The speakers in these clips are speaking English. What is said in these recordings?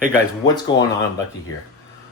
Hey guys, what's going on? Lucky here.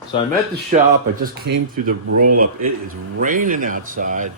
So I'm at the shop. I just came through the roll up. It is raining outside.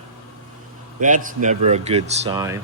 That's never a good sign.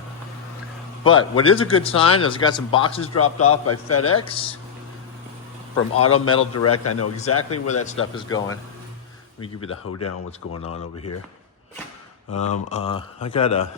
But what is a good sign is I got some boxes dropped off by FedEx from Auto Metal Direct. I know exactly where that stuff is going. Let me give you the hoedown what's going on over here. I got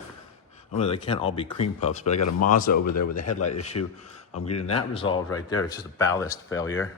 they can't all be cream puffs, but I got a Mazda over there with a headlight issue. I'm getting that resolved right there. It's just a ballast failure.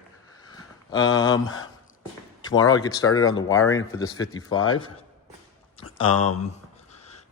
Tomorrow I get started on the wiring for this 55.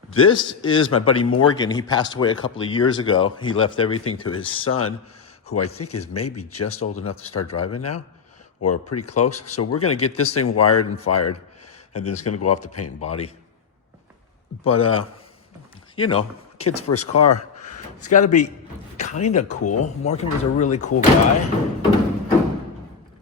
This is my buddy Morgan. He passed away a couple of years ago. He left everything to his son, who I think is maybe just old enough to start driving now, or pretty close. So we're going to get this thing wired and fired, and then it's going to go off to paint and body. But, kid's first car. It's got to be kind of cool. Morgan was a really cool guy.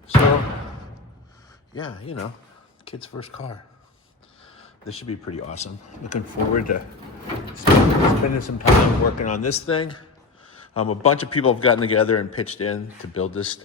So, yeah, kid's first car. This should be pretty awesome. Looking forward to spending some time working on this thing. A bunch of people have gotten together and pitched in to build this.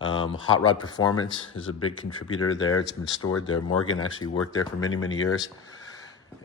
Hot Rod Performance is a big contributor there. It's been stored there. Morgan actually worked there for many, many years.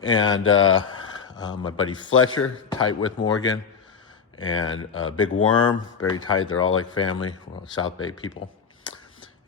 And my buddy Fletcher, tight with Morgan. And Big Worm, very tight. They're all like family, South Bay people.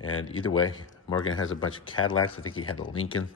And either way, Morgan has a bunch of Cadillacs. I think he had a Lincoln.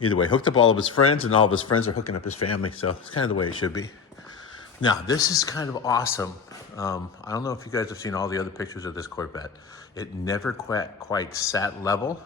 Either way, hooked up all of his friends, and all of his friends are hooking up his family. So it's kind of the way it should be. Now, this is kind of awesome. I don't know if you guys have seen all the other pictures of this Corvette. It never quite sat level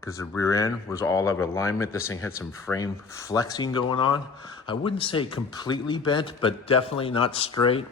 because the rear end was all out of alignment. This thing had some frame flexing going on. I wouldn't say completely bent, but definitely not straight.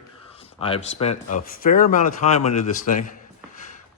I've spent a fair amount of time under this thing,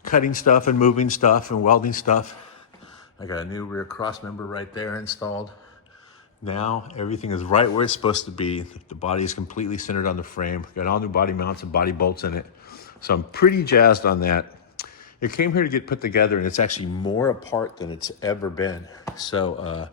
cutting stuff and moving stuff and welding stuff. I got a new rear cross member right there installed. Now everything is right where it's supposed to be. The body is completely centered on the frame. Got all new body mounts and body bolts in it. So I'm pretty jazzed on that. It came here to get put together, and it's actually more apart than it's ever been. So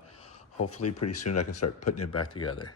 hopefully pretty soon I can start putting it back together.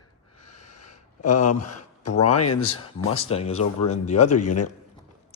Brian's Mustang is over in the other unit.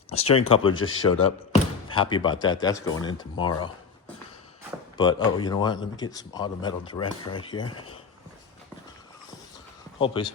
The steering coupler just showed up. Happy about that. That's going in tomorrow. But, oh, you know what? Let me get some Auto Metal Direct right here. Hold, please.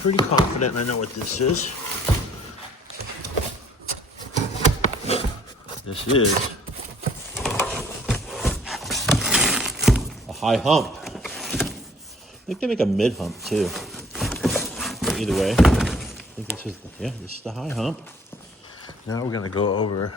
Pretty confident I know what this is. This is a high hump. I think they make a mid hump too. But either way, I think this is the high hump. Now we're gonna go over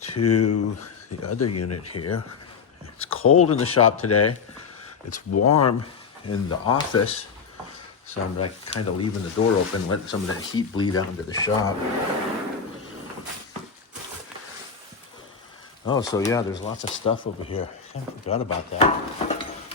to the other unit here. It's cold in the shop today. It's warm in the office. So I'm like kind of leaving the door open, letting some of that heat bleed out into the shop. Oh, so yeah, there's lots of stuff over here. I forgot about that.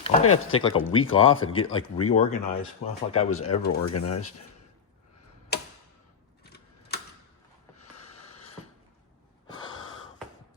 I'm gonna have to take like a week off and get like reorganized. Well, like I was ever organized.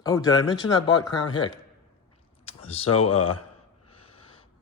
Oh, did I mention I bought Crown Hick? So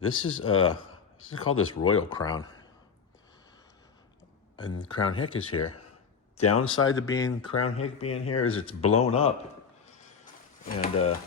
this is called this Royal Crown. And Crown Hick is here. Downside to being Crown Hick being here is it's blown up. And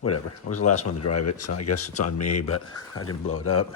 whatever. I was the last one to drive it, so I guess it's on me, but I didn't blow it up.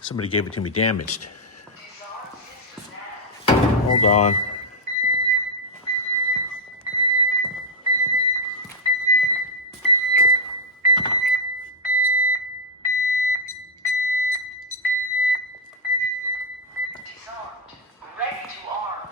Somebody gave it to me damaged. Hold on.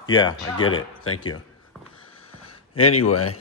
Yeah, I get it. Thank you. Anyway,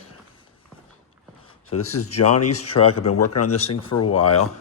so this is Johnny's truck. I've been working on this thing for a while.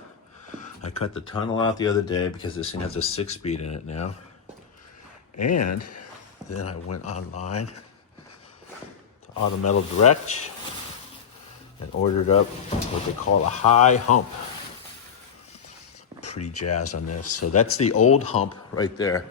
I cut the tunnel out the other day because this thing has a 6-speed in it now. And then I went online to Auto Metal Direct and ordered up what they call a high hump. Pretty jazzed on this. So that's the old hump right there.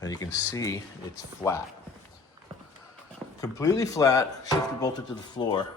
And you can see it's flat. Completely flat, shifter bolted to the floor.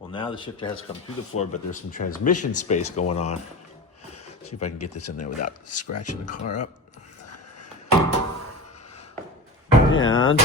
Well, now the shifter has come through the floor, but there's some transmission space going on. See if I can get this in there without scratching the car up. And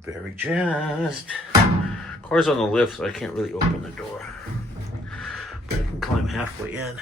very jazzed. Car's on the lift, so I can't really open the door. But I can climb halfway in.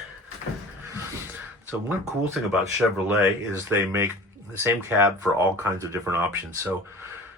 So one cool thing about Chevrolet is they make the same cab for all kinds of different options. So,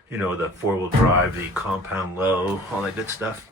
you know, the four-wheel drive, the compound low, all that good stuff.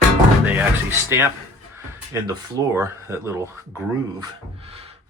They actually stamp in the floor that little groove.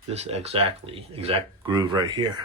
This exact groove right here.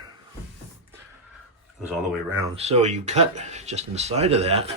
Goes all the way around. So you cut just inside of that,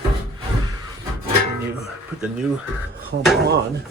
and you put the new hump on.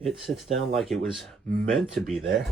It sits down like it was meant to be there.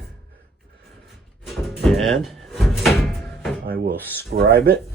And I will scribe it,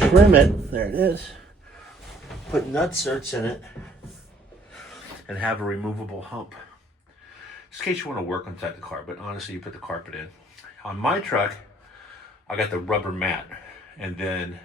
trim it, there it is, put nutserts in it, and have a removable hump. Just in case you want to work inside the car, but honestly, you put the carpet in. On my truck, I got the rubber mat, and then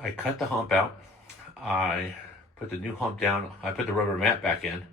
I cut the hump out. I put the new hump down. I put the rubber mat back in,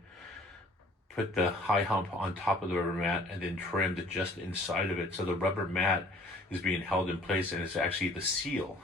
put the high hump on top of the rubber mat, and then trimmed just inside of it. So the rubber mat is being held in place, and it's actually the seal.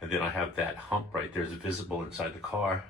And then I have that hump right there is visible inside the car,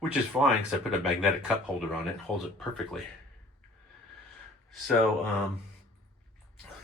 which is fine because I put a magnetic cup holder on it. It holds it perfectly. So,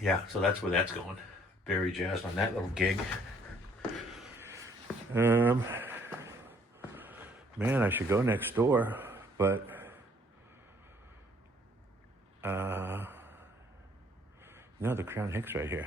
yeah, so that's where that's going. Very jazzed on that little gig. Man, I should go next door, but no, the Crown Hicks right here.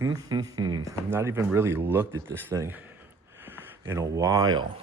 I've not even really looked at this thing in a while.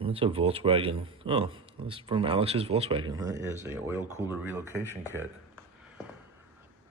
It's a Volkswagen. Oh, that's from Alex's Volkswagen. That is a oil cooler relocation kit.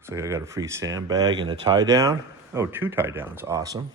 So I got a free sandbag and a tie down. Oh, 2 tie downs. Awesome.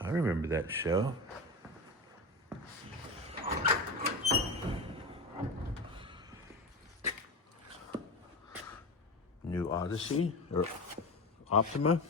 I remember that show. New Odyssey, or Optima,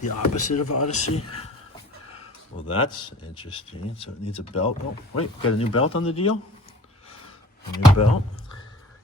the opposite of Odyssey. Well, that's interesting. So it needs a belt. Oh, wait, got a new belt on the deal? A new belt.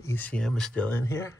ECM is still in here.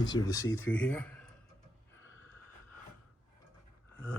Easier to see through here.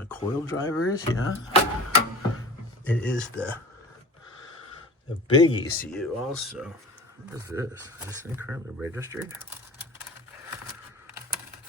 Coil drivers, yeah. It is the big ECU also. What is this? Is this thing currently registered?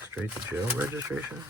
Straight to jail registration?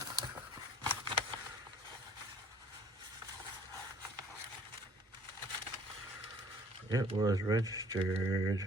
It was registered.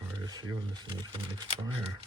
Hard to see when this thing is going to expire.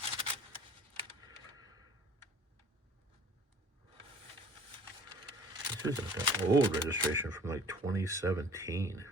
This is like an old registration from like 2017.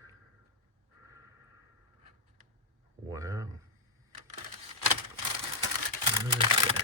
Wow. What is that?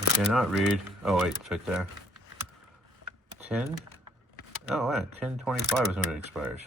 I cannot read. Oh wait, it's right there. 10? Oh yeah, 10/25 is when it expires.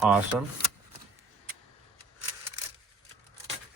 Awesome.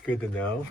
Good to know.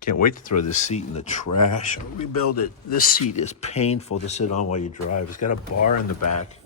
Can't wait to throw this seat in the trash or rebuild it. This seat is painful to sit on while you drive. It's got a bar in the back.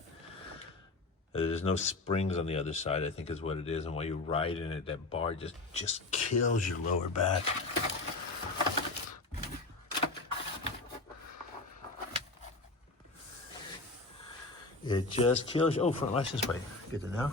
There's no springs on the other side, I think is what it is. And while you ride in it, that bar just kills your lower back. It just kills you. Oh, front license plate. Good to know.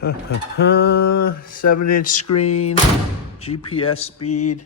7-inch screen, GPS speed.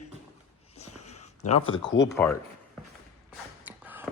Now for the cool part.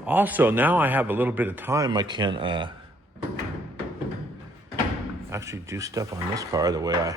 Also, now I have a little bit of time. I can actually do stuff on this car the way I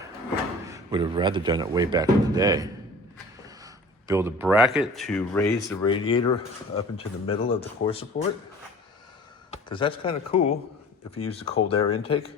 would have rather done it way back in the day. Build a bracket to raise the radiator up into the middle of the core support, because that's kind of cool. if you use the cold air intake.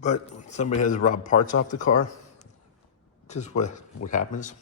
But somebody has robbed parts off the car. Just what happens.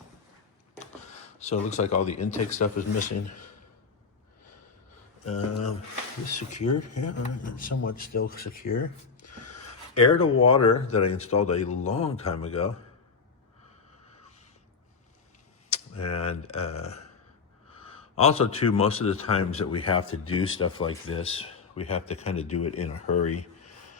So it looks like all the intake stuff is missing. It's secured, yeah, it's somewhat still secure. Air to water that I installed a long time ago. And also too, most of the times that we have to do stuff like this, we have to kind of do it in a hurry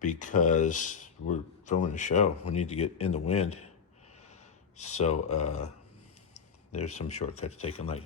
because we're filming a show. We need to get in the wind. So there's some shortcuts taken, like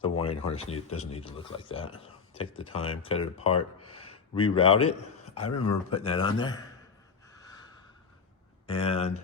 the wiring harness doesn't need to look like that. Take the time, cut it apart, reroute it. I remember putting that on there. And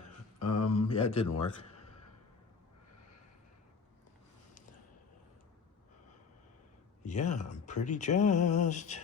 yeah, it didn't work. Yeah, I'm pretty jazzed.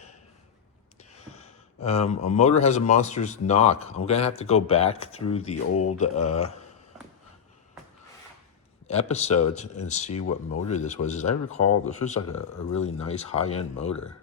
A motor has a monster's knock. I'm gonna have to go back through the old episodes and see what motor this was. As I recall, this was like a really nice high-end motor.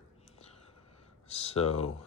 So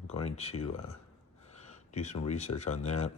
I'm going to do some research on that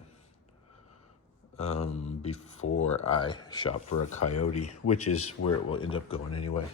before I shop for a Coyote, which is where it will end up going anyway.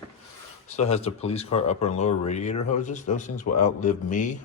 Still has the police car upper and lower radiator hoses. Those things will outlive me.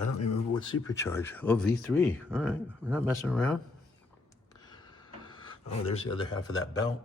I don't remember what supercharge. Oh, V3. All right, we're not messing around. Oh, there's the other half of that belt.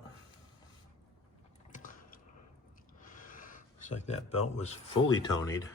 Looks like that belt was fully tonied.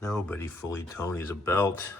Nobody fully tonies a belt.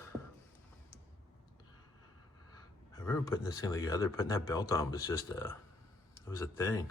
I remember putting this thing together. Putting that belt on was just it was a thing.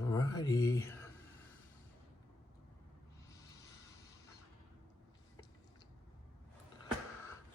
Alrighty.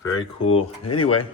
Very cool. Anyway,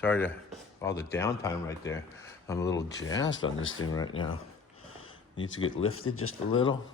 sorry to all the downtime right there. I'm a little jazzed on this thing right now. Needs to get lifted just a little.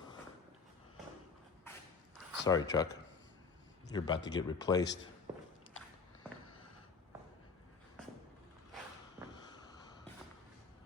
Sorry, Chuck. You're about to get replaced.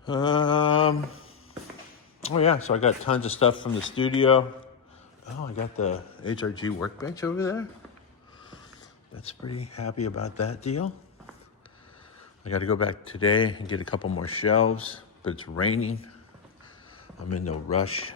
Oh yeah, so I got tons of stuff from the studio. Oh, I got the HRG workbench over there. That's pretty happy about that deal. I got to go back today and get a couple more shelves, but it's raining. I'm in no rush.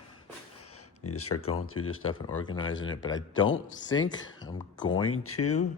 Need to start going through this stuff and organizing it, but I don't think I'm going to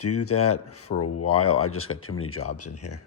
do that for a while. I just got too many jobs in here.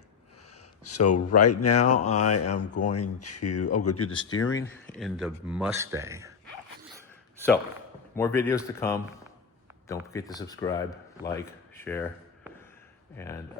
So right now I am going to, go do the steering in the Mustang. So more videos to come. Don't forget to subscribe, like, share, and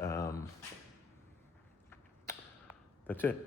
that's it.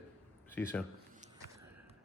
See you soon.